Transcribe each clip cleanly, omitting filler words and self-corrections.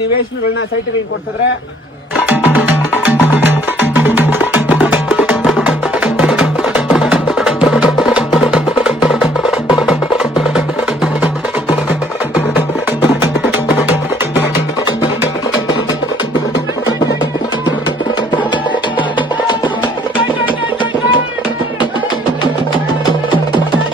ನಿವೇಶನಗಳನ್ನ ಸೈಟ್ಗಳಿಗೆ ಕೊಡ್ತಿದ್ರೆ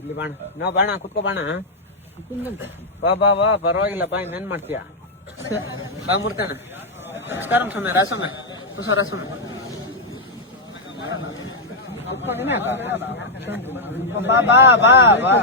ಇಲ್ಲಿ ಬಾಣ ನಾವ್ ಬಾಣ ಕುತ್ಕೋ ಬಾಣ ಬಾ ಬಾ ಬಾ ಪರವಾಗಿಲ್ಲ ಬಾ ಇನ್ನೇನ್ ಮಾಡ್ತೀಯ ಬಾ ಮೂರ್ತೇಣ ನಮಸ್ಕಾರ ಸ್ವಾಮಿ ರಾಸಮ್ಮ ಕುಸ ರಾಸಮ್ಮ ಬಾ ಬಾ ಬಾ ಬಾ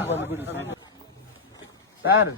ಸರ್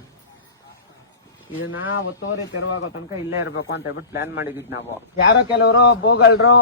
ಇದನ್ನ ಒತ್ತುವರಿ ತೆರವಾಗೋ ತನಕ ಇಲ್ಲೇ ಇರ್ಬೇಕು ಅಂತ ಹೇಳ್ಬಿಟ್ಟು ಪ್ಲಾನ್ ಮಾಡಿದ್ವಿ ನಾವು. ಯಾರೋ ಕೆಲವರು ಬೋಗಳ್ರು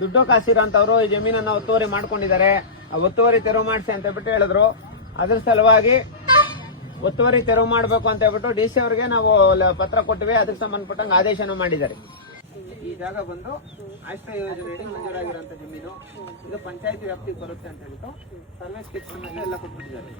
ದುಡ್ಡು ಕಾಸಿರೋಂಥವ್ರು ಈ ಜಮೀನನ್ನ ಒತ್ತುವರಿ ಮಾಡ್ಕೊಂಡಿದ್ದಾರೆ, ಒತ್ತುವರಿ ತೆರವು ಮಾಡಿಸಿ ಅಂತ ಹೇಳ್ಬಿಟ್ಟು ಹೇಳಿದ್ರು. ಅದ್ರ ಸಲುವಾಗಿ ಒತ್ತುವರಿ ತೆರವು ಮಾಡ್ಬೇಕು ಅಂತ ಹೇಳ್ಬಿಟ್ಟು ಡಿಸಿ ಅವ್ರಿಗೆ ನಾವು ಪತ್ರ ಕೊಟ್ಟಿವಿ. ಅದಕ್ಕೆ ಸಂಬಂಧಪಟ್ಟಂಗೆ ಆದೇಶನ ಮಾಡಿದ್ದಾರೆ. ಈ ಜಾಗ ಬಂದು ಆಶ್ರಯ ಯೋಜನೆಯಡಿ ಮಂಜೂರಾಗಿರುವಂತ ಜಮೀನು, ಇದು ಪಂಚಾಯತಿ ವ್ಯಾಪ್ತಿಗೆ ಬರುತ್ತೆ ಅಂತ ಹೇಳ್ಬಿಟ್ಟು ಸರ್ವೆ ಸ್ಕೆಚ್ ಎಲ್ಲ ಕೊಟ್ಬಿಟ್ಟಿದ್ದಾರೆ.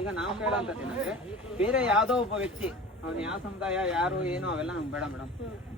ಈಗ ನಾವು ಕೇಳೋಂಥದ್ದೇನಂದ್ರೆ ಬೇರೆ ಯಾವ್ದೋ ಒಬ್ಬ ವ್ಯಕ್ತಿ, ಅವ್ನು ಯಾವ ಸಮುದಾಯ ಯಾರು ಏನು ಅವೆಲ್ಲ ನಮ್ಗೆ ಬೇಡ ಮೇಡಮ್,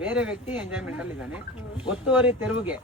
ಬೇರೆ ವ್ಯಕ್ತಿ ಎಂಜಾಯ್ಮೆಂಟ್ ಅಲ್ಲಿ ಇದ್ದಾನೆ, ಒತ್ತುವರಿ ತೆರವಿಗೆ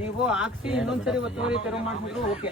ನೀವು ಹಾಕ್ಸಿ ಇನ್ನೊಂದ್ಸರಿ ಒತ್ತುವರಿ ತೆರವು ಮಾಡಿದ್ರು ಓಕೆ,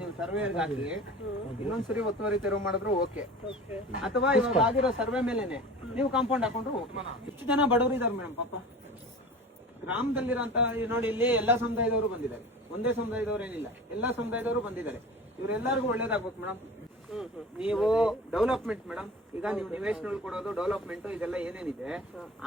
ನೀವು ಸರ್ವೇರ್ಗೆ ಹಾಕಿ ಇನ್ನೊಂದ್ಸರಿ ಒತ್ತುವರಿ ತೆರವು ಮಾಡಿದ್ರು ಓಕೆ, ಅಥವಾ ಇವಾಗ ಆಗಿರೋ ಸರ್ವೆ ಮೇಲೆನೆ ನೀವು ಕಾಂಪೌಂಡ್ ಹಾಕೊಂಡ್ರು ಓಕೆ. ಎಷ್ಟು ಜನ ಬಡವರು ಇದಾರೆ ಮೇಡಮ್ ಪಾಪ ಗ್ರಾಮದಲ್ಲಿರೋಂತ ನೋಡಿ, ಇಲ್ಲಿ ಎಲ್ಲಾ ಸಮುದಾಯದವರು ಬಂದಿದ್ದಾರೆ, ಒಂದೇ ಸಮುದಾಯದವ್ರು ಏನಿಲ್ಲ, ಎಲ್ಲಾ ಸಮುದಾಯದವರು ಬಂದಿದ್ದಾರೆ. ಇವರೆಲ್ಲರಿಗೂ ಒಳ್ಳೇದಾಗ್ಬೇಕು ಮೇಡಮ್. ನೀವು ಡೆವಲಪ್ಮೆಂಟ್ ಮೇಡಮ್, ಈಗ ನೀವು ನಿವೇಶನಗಳು ಕೊಡೋದು ಡೆವಲಪ್ಮೆಂಟ್ ಇದೆಲ್ಲ ಏನೇನಿದೆ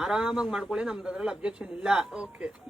ಆರಾಮಾಗಿ ಮಾಡ್ಕೊಳ್ಳಿ, ನಮ್ದು ಅದ್ರಲ್ಲಿ ಅಬ್ಜೆಕ್ಷನ್ ಇಲ್ಲ.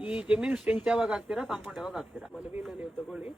ಈ ಜಮೀನು ಸ್ಟ್ರೆಂಚ್ ಯಾವಾಗ ಆಗ್ತೀರಾ, ಕಾಂಪೌಂಡ್ ಯಾವಾಗ ಆಗ್ತೀರಾ ಮನವಿನ ನೀವು ತಗೊಳ್ಳಿ.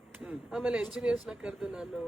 ಆಮೇಲೆ ಎಂಜಿನಿಯರ್ಸ್ ನ ಕರೆದು ನಾನು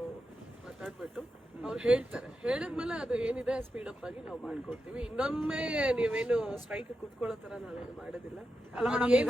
ಮಾತಾಡ್ಬಿಟ್ಟು ಅವ್ರು ಹೇಳ್ತಾರೆ, ಹೇಳಿದ್ಮೇಲೆ ಅದು ಏನಿದೆ ಸ್ಪೀಡ್ ಅಪ್ ಆಗಿ ನಾವು ಮಾಡ್ಕೊಡ್ತೀವಿ. ಇನ್ನೊಮ್ಮೆ ನೀವೇನು ಸ್ಟ್ರೈಕ್ ಕುತ್ಕೊಳ್ಳೋ ತರ ನಾವೇನು ಮಾಡೋದಿಲ್ಲ.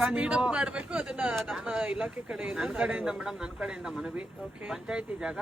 ಸ್ಪೀಡ್ ಅಪ್ ಮಾಡ್ಬೇಕು ಅದನ್ನ ನಮ್ಮ ಇಲಾಖೆ ಕಡೆಯಿಂದ ಮೇಡಮ್, ನನ್ನ ಕಡೆಯಿಂದ ಮನವಿ, ಪಂಚಾಯತಿ ಜಾಗ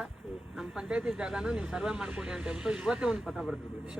ನಮ್ಮ ಪಂಚಾಯತಿ ಜಾಗನ ನೀವು ಸರ್ವೆ ಮಾಡ್ಕೊಡಿ ಅಂತ ಹೇಳ್ಬಿಟ್ಟು ಇವತ್ತೇ ಒಂದು ಪತ್ರ ಬರ್ತಿದ್ವಿ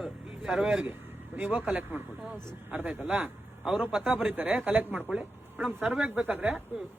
ಸರ್ವೇರ್ಗೆ, ನೀವು ಕಲೆಕ್ಟ್ ಮಾಡ್ಕೊಳ್ಳಿ. ಅರ್ಥ ಆಯ್ತಲ್ಲ, ಅವರು ಪತ್ರ ಬರೀತಾರೆ, ಕಲೆಕ್ಟ್ ಮಾಡ್ಕೊಳ್ಳಿ ಮೇಡಮ್. ಸರ್ವೆಗೆ ಬೇಕಾದ್ರೆ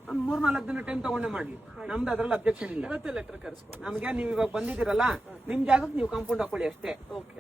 ಒಂದ್ 3-4 ದಿನ ಟೈಮ್ ತಗೊಂಡೆ ಮಾಡ್ಲಿ, ನಮ್ದು ಅದ್ರಲ್ಲಿ ಅಬ್ಜೆಕ್ಷನ್ ಇಲ್ಲ. ಲೆಟರ್ ಕರ್ಸ್ಕೊಂಡು ನಮ್ಗೆ ನೀವು ಇವಾಗ ಬಂದಿದ್ದೀರಲ್ಲ, ನಿಮ್ ಜಾಗಕ್ಕೆ ನೀವು ಕಾಂಪೌಂಡ್ ಹಾಕೊಳ್ಳಿ ಅಷ್ಟೇ.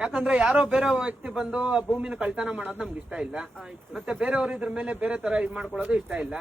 ಯಾಕಂದ್ರೆ ಯಾರೋ ಬೇರೆ ವ್ಯಕ್ತಿ ಬಂದು ಆ ಭೂಮಿನ ಕಳ್ತನ ಮಾಡೋದು ನಮ್ಗೆ ಇಷ್ಟ ಇಲ್ಲ, ಮತ್ತೆ ಬೇರೆಯವರು ಇದ್ರ ಮೇಲೆ ಬೇರೆ ತರ ಇದ್ ಮಾಡ್ಕೊಳ್ಳೋದು ಇಷ್ಟ ಇಲ್ಲ.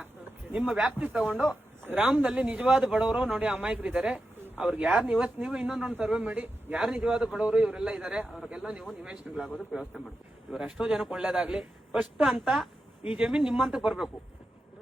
ನಿಮ್ಮ ವ್ಯಾಪ್ತಿ ತಗೊಂಡು ಗ್ರಾಮದಲ್ಲಿ ನಿಜವಾದ ಬಡವರು ನೋಡಿ ಅಮಾಯಕರಿದ್ದಾರೆ, ಅವ್ರಿಗೆ ಯಾರು ನೀವು ಇನ್ನೊಂದೊಂದು ಸರ್ವೆ ಮಾಡಿ ಯಾರು ನಿಜವಾದ ಬಡವರು ಇವರೆಲ್ಲ ಇದಾರೆ ಅವ್ರಿಗೆಲ್ಲ ನೀವು ನಿವೇಶನಗಳಾಗೋದಕ್ಕೆ ವ್ಯವಸ್ಥೆ ಮಾಡಿ. ಇವರಷ್ಟೋ ಜನಕ್ಕೆ ಒಳ್ಳೇದಾಗ್ಲಿ. ಫಸ್ಟ್ ಅಂತ ಈ ಜಮೀನ್ ನಿಮ್ಮಂತ ಬರ್ಬೇಕು,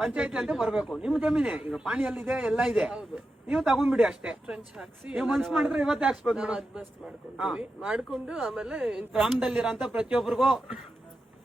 ಪಂಚಾಯತಿ ಅಂತ ಬರ್ಬೇಕು. ನಿಮ್ಮ ಜಮೀನೇ, ಈಗ ಪಾಣಿಯಲ್ಲಿದೆ ಎಲ್ಲ ಇದೆ, ನೀವು ತಗೊಂಡ್ಬಿಡಿ ಅಷ್ಟೇ. ನೀವು ಮನ್ಸು ಮಾಡಿದ್ರೆ ಇವತ್ತೇ ಹಾಕ್ಸ್ಬೋದು ಮಾಡ್ಕೊಂಡು. ಆಮೇಲೆ ಗ್ರಾಮದಲ್ಲಿರೋಂತ ಪ್ರತಿಯೊಬ್ಬರಿಗೂ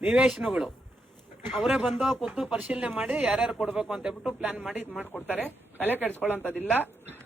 ನಿವೇಶನಗಳು ಅವರೇ ಬಂದು ಖುದ್ದು ಪರಿಶೀಲನೆ ಮಾಡಿ ಯಾರ್ಯಾರು ಕೊಡ್ಬೇಕು ಅಂತ ಹೇಳ್ಬಿಟ್ಟು ಪ್ಲಾನ್ ಮಾಡಿ ಇದ್ ಮಾಡ್ಕೊಡ್ತಾರೆ. ತಲೆ ಕೆಡಿಸ್ಕೊಳ್ಳೋಂಥದ್ದಿಲ್ಲ.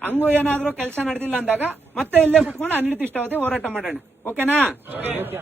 ಹಂಗೂ ಏನಾದ್ರೂ ಕೆಲಸ ನಡೆದಿಲ್ಲ ಅಂದಾಗ ಮತ್ತೆ ಇಲ್ಲೇ ಕುತ್ಕೊಂಡು ಅನಿರ್ದಿಷ್ಟಾವಧಿ ಹೋರಾಟ ಮಾಡೋಣ. ಓಕೆನಾ?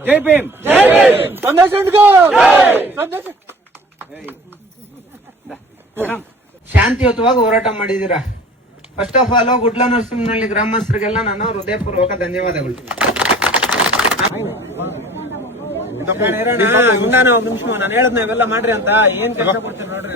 ಜೈ ಭೀಮ್. ಶಾಂತಿಯುತವಾಗಿ ಹೋರಾಟ ಮಾಡಿದೀರಾ. ಫಸ್ಟ್ ಆಫ್ ಆಲ್ ಗುಡ್ಲ ನರಸಿಂಹನಹಳ್ಳಿ ಗ್ರಾಮಸ್ಥರಿಗೆಲ್ಲ ನಾನು ಹೃದಯಪೂರ್ವಕ ಧನ್ಯವಾದಗಳು. ನಾನು ಹೇಳದ್ನ ಇವೆಲ್ಲ ಮಾಡ್ರಿ ಅಂತ ಏನ್ ಕೆಲಸ ಕೊಡ್ತೀನಿ ನೋಡ್ರಿ.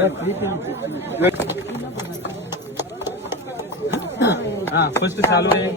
ಫಸ್ಟ್ ಚಾಲು ಹೇಳಿ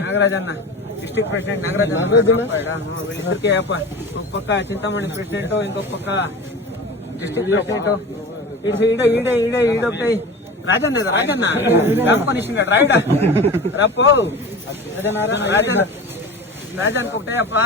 ನಾಗರಾಜನ್ನ ಡಿಸ್ಟ್ರಿಕ್ಟ್ ಪ್ರೆಸಿಡೆಂಟ್ ನಾಗರಾಜಪ್ಪ, ಒಬ್ಬ ಪಕ್ಕ ಚಿಂತಾಮಣಿ ಪ್ರೆಸಿಡೆಂಟ್, ಇಂకొక ಪಕ್ಕ ಡಿಸ್ಟ್ರಿಕ್ಟ್ ಪ್ರೆಸಿಡೆಂಟ್ ఈడొకటి రాజన్న రాజన్న రైడ్ రప్పు రాజన్ ఒకటే అప్ప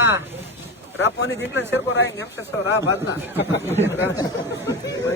రాపోని దీంట్లో చేరుకోరా ఇంకేం చేస్తావురా బాధ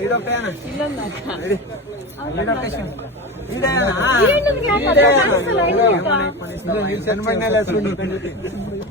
ఈడొకటేనా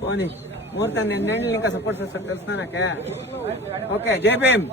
పోనీ ಮೂರ್ತ ನೆನ್ನೆಣ್ಣು ఇంకా సపోర్ట్ చేస్తారు తెలుసా నాకే. ఓకే జై భీమ్.